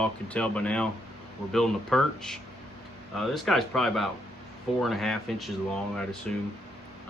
y'all can tell by now, we're building a perch. This guy's probably about 4.5 inches long, I'd assume.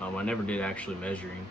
I never did actually measure him,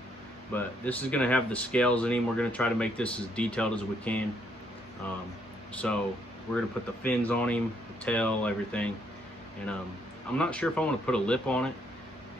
but this is gonna have the scales in him. We're gonna try to make this as detailed as we can. So we're gonna put the fins on him, the tail, everything. And I'm not sure if I wanna put a lip on it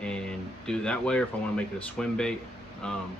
and do it that way, or if I wanna make it a swim bait. I'm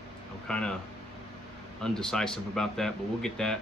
kinda undecisive about that, but we'll get that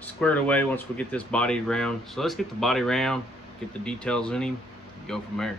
squared away once we get this body round. So let's get the body round, get the details in him, and go from there.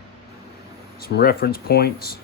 Some reference points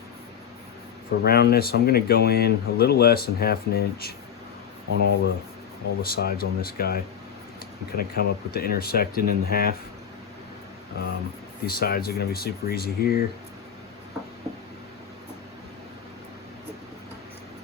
for roundness. I'm gonna go in a little less than 1/2 inch on all the sides on this guy. I'm gonna come up with the intersecting in half. These sides are gonna be super easy here.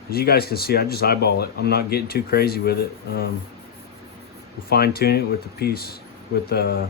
As you guys can see, I just eyeball it. I'm not getting too crazy with it. We'll fine tune it with the piece, with I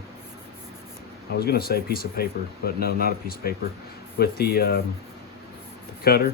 was gonna say a piece of paper, but no, not a piece of paper, with the cutter.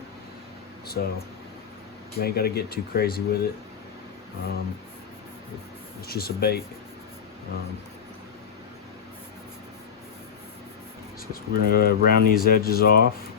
So you ain't gotta get too crazy with it. It's just a bait. So we're gonna go round these edges off.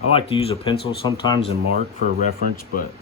I like to use a pencil sometimes and mark for a reference, but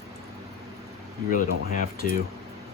you really don't have to.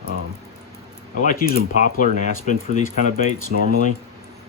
I like using poplar and aspen for these kind of baits normally,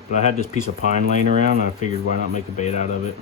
but I had this piece of pine laying around and I figured why not make a bait out of it.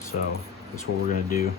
So that's what we're gonna do.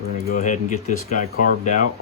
We're gonna go ahead and get this guy carved out,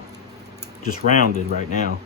just rounded right now.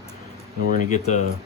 And we're gonna get the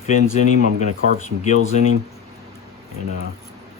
fins in him. I'm gonna carve some gills in him and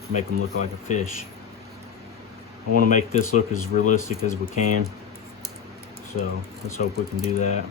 make him look like a fish. I want to make this look as realistic as we can, so let's hope we can do that.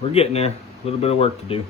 We're getting there. A little bit of work to do.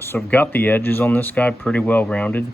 So I've got the edges on this guy pretty well rounded.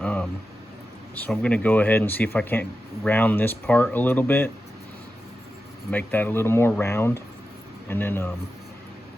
So I'm gonna go ahead and see if I can't round this part a little bit, make that a little more round, and then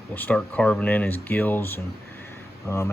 we'll start carving in his gills. And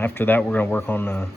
after that, we're gonna work on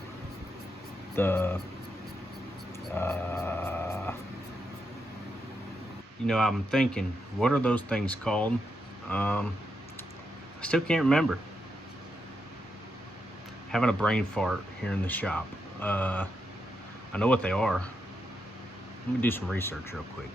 you know, I'm thinking, what are those things called? I still can't remember. Having a brain fart here in the shop. I know what they are. Let me do some research real quick.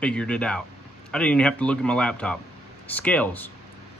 Figured it out. I didn't even have to look at my laptop. Scales.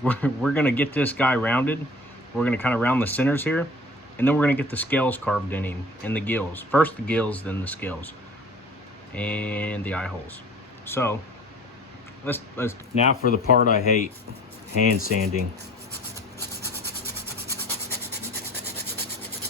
We're gonna get this guy rounded. We're gonna kind of round the centers here, and then we're gonna get the scales carved in him and the gills. First the gills, then the scales, and the eye holes. So let's now for the part I hate: hand sanding.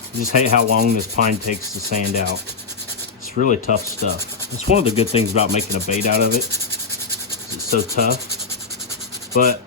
I just hate how long this pine takes to sand out. It's really tough stuff. It's one of the good things about making a bait out of it. It's so tough. But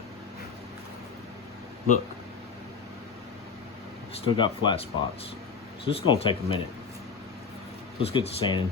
look, still got flat spots. So it's gonna take a minute. Let's get to sanding.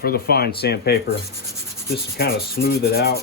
For the fine sandpaper, just to kind of smooth it out.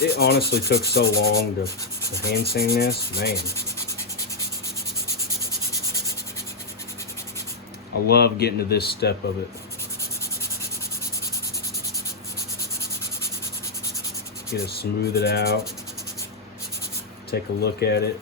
It honestly took so long to hand sand this, man. I love getting to this step of it. Get to smooth it out. Take a look at it.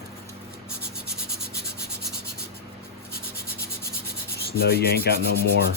Just know you ain't got no more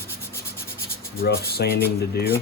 rough sanding to do.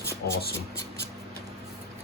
It's awesome.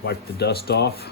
Wipe the dust off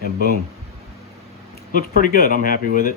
and boom. Looks pretty good. I'm happy with it.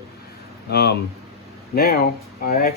Now I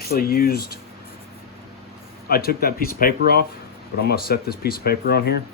took that piece of paper off, but I'm gonna set this piece of paper on here.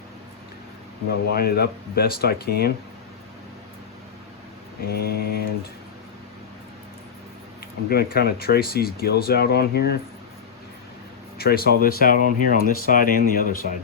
I'm gonna line it up best I can, and I'm gonna kind of trace these gills out on here. Trace all this out on here on this side and the other side.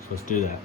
So let's do that.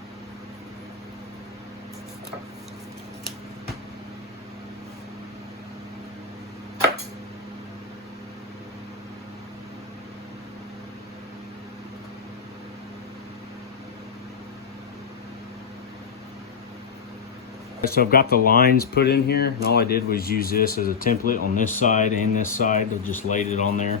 So I've got the lines put in here, and all I did was use this as a template on this side and this side. I just laid it on there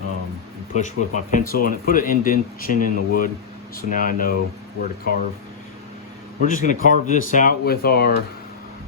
and pushed with my pencil, and it put an indentation in the wood, so now I know where to carve. We're just going to carve this out with our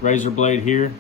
razor blade here.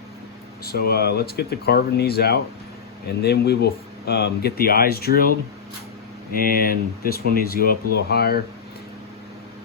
So let's get the carving these out, and then we will get the eyes drilled, and this one needs to go up a little higher.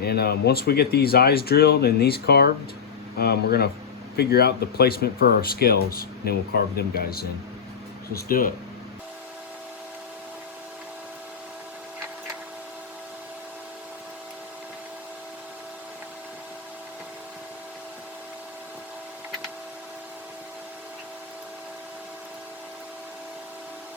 And once we get these eyes drilled and these carved, we're gonna figure out the placement for our scales, and then we'll carve them guys in. So let's do it.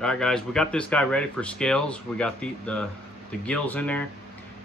All right, guys, we got this guy ready for scales. We got the gills in there.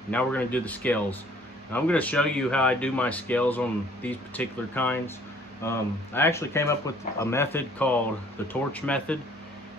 Now we're gonna do the scales. Now I'm gonna show you how I do my scales on these particular kinds. I actually came up with a method called the torch method,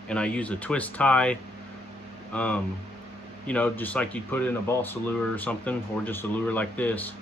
and I use a twist tie, you know, just like you'd put in a balsa lure or something, or just a lure like this.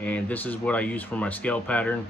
And this is what I use for my scale pattern.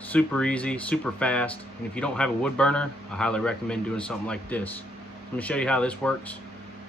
Super easy, super fast, and if you don't have a wood burner, I highly recommend doing something like this. Let me show you how this works,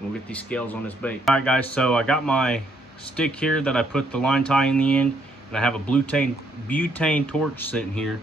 and we'll get these scales on this bait. All right, guys, so I got my stick here that I put the line tie in the end, and I have a butane torch sitting here.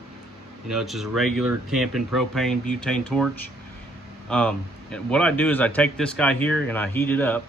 You know, it's just a regular camping propane butane torch. And what I do is I take this guy here and I heat it up,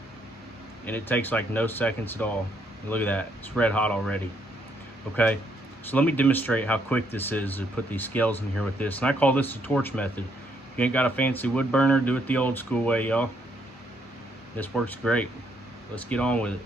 and it takes like no seconds at all. And look at that, it's red hot already. Okay, so let me demonstrate how quick this is to put these scales in here with this. And I call this the torch method. If you ain't got a fancy wood burner, do it the old school way, y'all. This works great. Let's get on with it.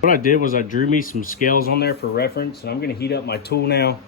What I did was I drew me some scales on there for reference, and I'm gonna heat up my tool now,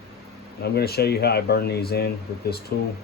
and I'm gonna show you how I burn these in with this tool.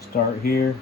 Start here.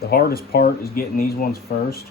The hardest part is getting these ones first,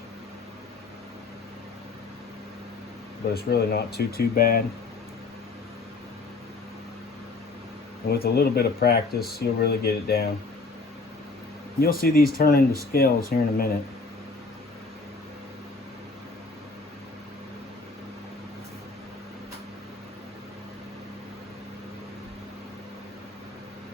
but it's really not too bad. And with a little bit of practice, you'll really get it down. You'll see these turn into scales here in a minute.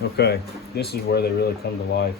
Okay, this is where they really come to life.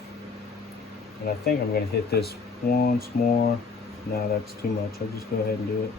And I think I'm gonna hit this once more. No, that's too much. I'll just go ahead and do it.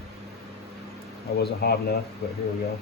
I wasn't hot enough, but here we go.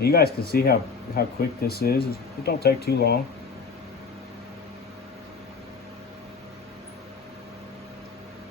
You guys can see how quick this is. It don't take too long.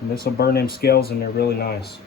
And this will burn them scales and they're really nice.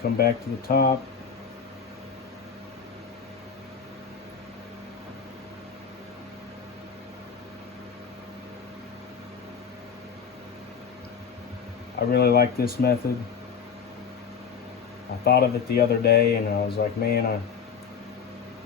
Come back to the top. I really like this method. I thought of it the other day and I was like, man, I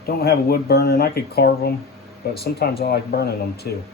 don't have a wood burner and I could carve them, but sometimes I like burning them too.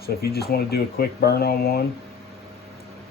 So if you just want to do a quick burn on one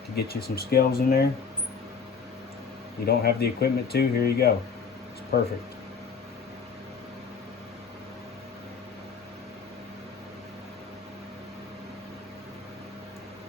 to get you some scales in there, you don't have the equipment to, here you go. It's perfect.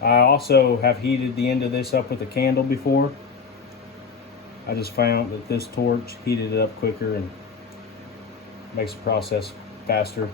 I also have heated the end of this up with a candle before. I just found that this torch heated it up quicker and makes the process faster.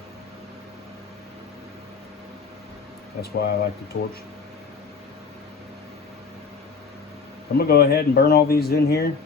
That's why I like the torch. I'm gonna go ahead and burn all these in here,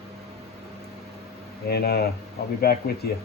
and I'll be back with you.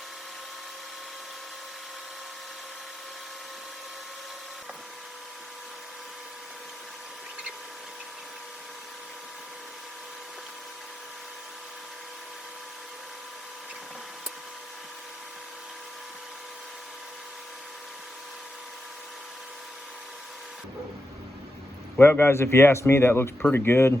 Well guys, if you ask me, that looks pretty good.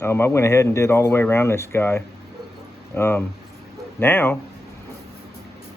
I went ahead and did all the way around this guy. Now,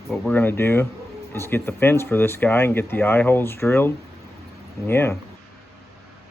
what we're gonna do is get the fins for this guy and get the eye holes drilled. And yeah.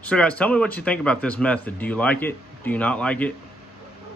So guys, tell me what you think about this method. Do you like it? Do you not like it?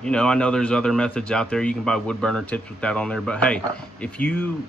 You know, I know there's other methods out there. You can buy wood burner tips with that on there. But hey, if you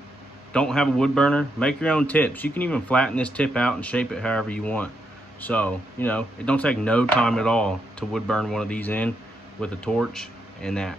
don't have a wood burner, make your own tips. You can even flatten this tip out and shape it however you want. So, you know, it don't take no time at all to wood burn one of these in with a torch and that.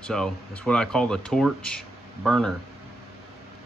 So that's what I call the torch burner,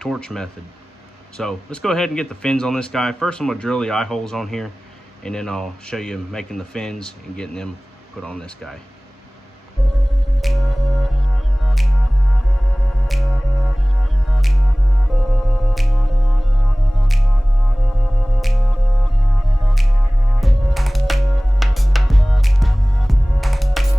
torch method. So let's go ahead and get the fins on this guy. First, I'm gonna drill the eye holes on here, and then I'll show you making the fins and getting them put on this guy.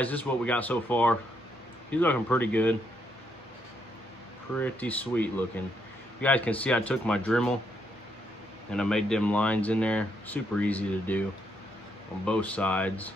guys, this is what we got so far. He's looking pretty good. Pretty sweet looking. You guys can see I took my Dremel and I made them lines in there. Super easy to do on both sides.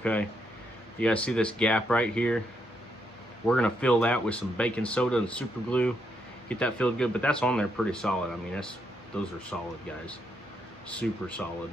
Okay, you guys see this gap right here? We're gonna fill that with some baking soda and super glue. Get that filled good, but that's on there pretty solid. I mean, those are solid, guys. Super solid.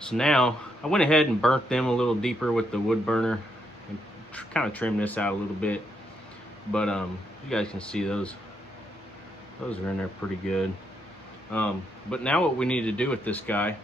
So now I went ahead and burnt them a little deeper with the wood burner and kind of trimmed this out a little bit. But you guys can see those are in there pretty good. But now what we need to do with this guy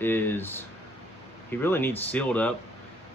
is he really needs sealed up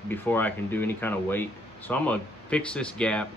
before I can do any kind of weight. So I'm gonna fix this gap,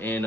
and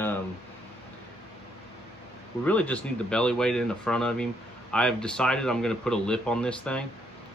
we really just need the belly weight in the front of him. I have decided I'm gonna put a lip on this thing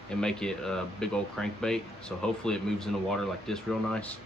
and make it a big old crankbait. So hopefully it moves in the water like this real nice.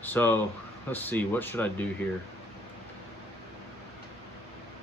So let's see, what should I do here?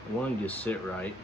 I want him to sit right.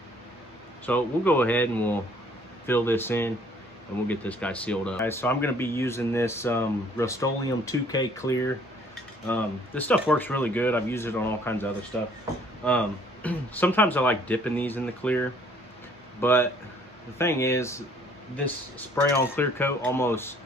So we'll go ahead and we'll fill this in and we'll get this guy sealed up. All right, so I'm gonna be using this Rust-Oleum 2K Clear. This stuff works really good. I've used it on all kinds of other stuff. Sometimes I like dipping these in the clear, but the thing is, this spray on clear coat almost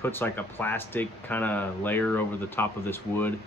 puts like a plastic kind of layer over the top of this wood,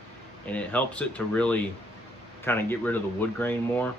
and it helps it to really kind of get rid of the wood grain more.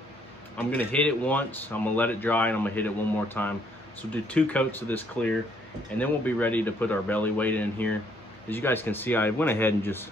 I'm gonna hit it once, I'm gonna let it dry, and I'm gonna hit it one more time. So do 2 coats of this clear, and then we'll be ready to put our belly weight in here. As you guys can see, I went ahead and just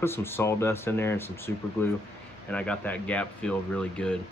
put some sawdust in there and some super glue, and I got that gap filled really good.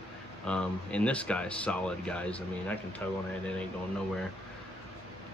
And this guy is solid, guys. I mean, I can tug on it, it ain't going nowhere.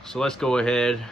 So let's go ahead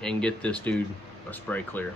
and get this dude a spray clear.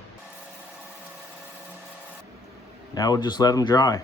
Now we'll just let him dry.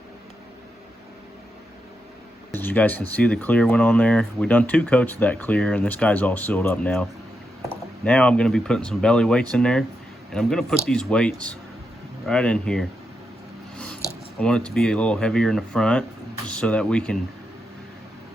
As you guys can see, the clear went on there. We done 2 coats of that clear, and this guy's all sealed up now. Now I'm gonna be putting some belly weights in there, and I'm gonna put these weights right in here. I want it to be a little heavier in the front, just so that we can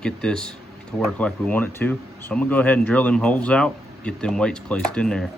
get this to work like we want it to. So I'm gonna go ahead and drill them holes out, get them weights placed in there.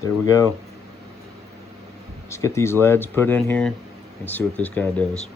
There we go. Let's get these leads put in here and see what this guy does.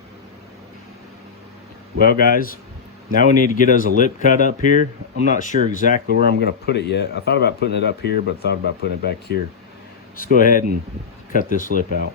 Well, guys, now we need to get us a lip cut up here. I'm not sure exactly where I'm gonna put it yet. I thought about putting it up here, but thought about putting it back here. Let's go ahead and cut this lip out.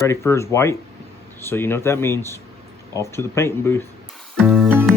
Ready for his white, so you know what that means. Off to the painting booth. Time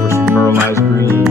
for some pearlized green.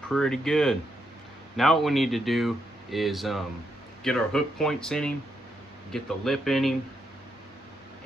Pretty good. Now what we need to do is get our hook points in him, get the lip in him,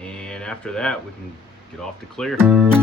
and after that we can get off the clear. Let's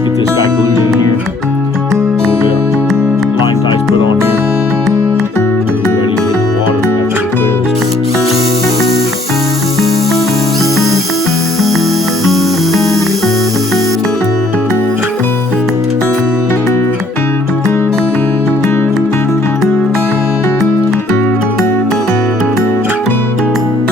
get this guy glued in here.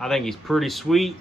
I think he's pretty sweet.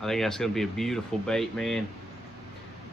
I think that's gonna be a beautiful bait, man.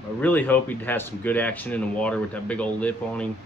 I really hope he has some good action in the water with that big old lip on him.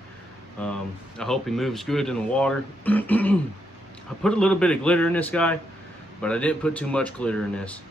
I hope he moves good in the water. I put a little bit of glitter in this guy, but I didn't put too much glitter in this.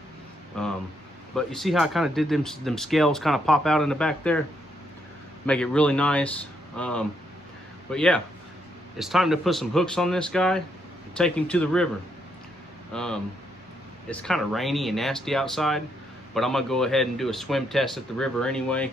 But you see how I kind of did them scales kind of pop out in the back there? Make it really nice. But yeah, it's time to put some hooks on this guy and take him to the river. It's kind of rainy and nasty outside, but I'm gonna go ahead and do a swim test at the river anyway.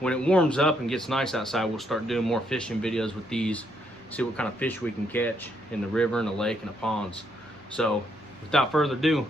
When it warms up and gets nice outside, we'll start doing more fishing videos with these, see what kind of fish we can catch in the river and the lake and the ponds. So without further ado,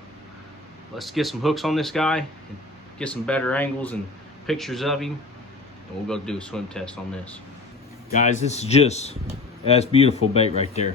let's get some hooks on this guy and get some better angles and pictures of him, and we'll go do a swim test on this. Guys, this is that's beautiful bait right there.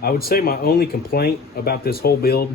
I would say my only complaint about this whole build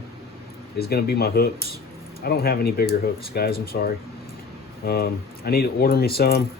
is gonna be my hooks. I don't have any bigger hooks, guys, I'm sorry. I need to order me some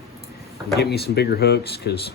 and get me some bigger hooks because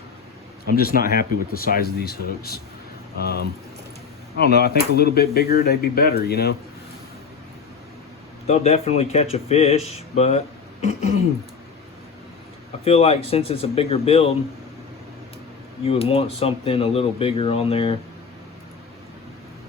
I'm just not happy with the size of these hooks. I don't know, I think a little bit bigger, they'd be better, you know. They'll definitely catch a fish, but I feel like since it's a bigger build, you would want something a little bigger on there,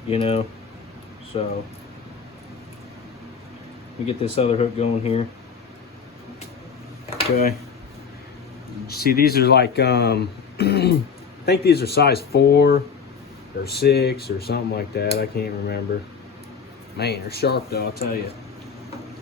you know. So let me get this other hook going here. Okay, see, these are like I think these are size 4 or 6 or something like that. I can't remember. Man, they're sharp though, I'll tell you.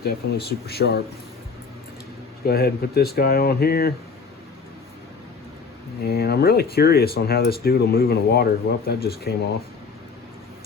Definitely super sharp. Let's go ahead and put this guy on here. And I'm really curious on how this dude will move in the water. Well, that just came off.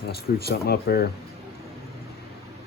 I screwed something up there.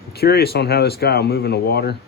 I'm curious on how this guy will move in the water.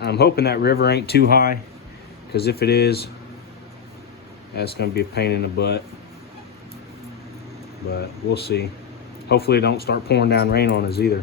I'm hoping that river ain't too high, because if it is, that's going to be a pain in the butt. But we'll see. Hopefully it don't start pouring down rain on us either.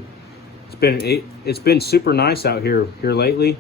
It's been super nice out here lately.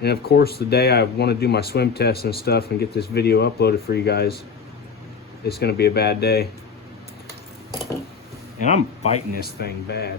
And of course, the day I want to do my swim test and stuff and get this video uploaded for you guys, it's going to be a bad day. And I'm fighting this thing bad.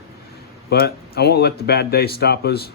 But I won't let the bad day stop us.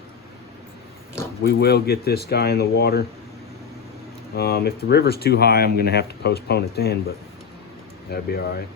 We will get this guy in the water. If the river's too high, I'm going to have to postpone it then, but that'd be all right.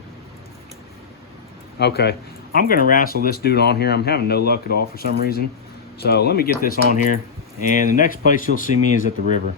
Okay, I'm going to wrestle this dude on here. I'm having no luck at all for some reason. So let me get this on here. And the next place you'll see me is at the river.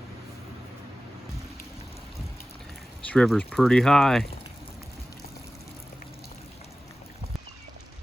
This river's pretty high.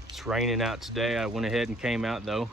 It's raining out today. I went ahead and came out though.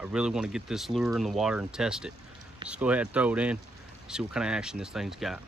I really want to get this lure in the water and test it. Just go ahead and throw it in, see what kind of action this thing's got.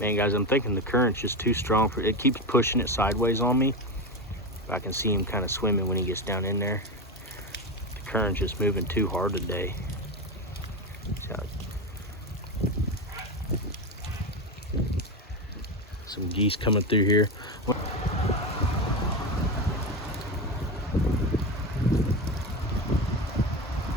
Man, guys, I'm thinking the current's just too strong for it. It keeps pushing it sideways on me. I can see him kind of swimming when he gets down in there. The current's just moving too hard today. Some geese coming through here.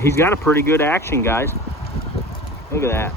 He's got a pretty good action, guys. Look at that.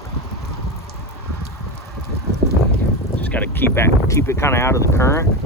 Just got to keep it kind of out of the current.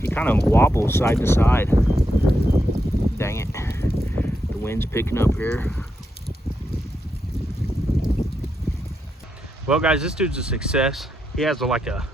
He kind of wobbles side to side. Dang it. The wind's picking up here. Well, guys, this dude's a success. He has like a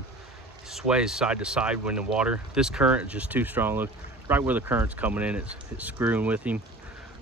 sways side to side when in the water. This current is just too strong. Look, right where the current's coming in, it's screwing with him.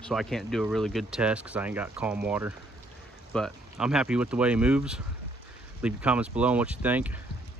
So I can't do a really good test because I ain't got calm water. But I'm happy with the way he moves. Leave your comments below on what you think.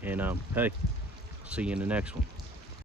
And hey, see you in the next one.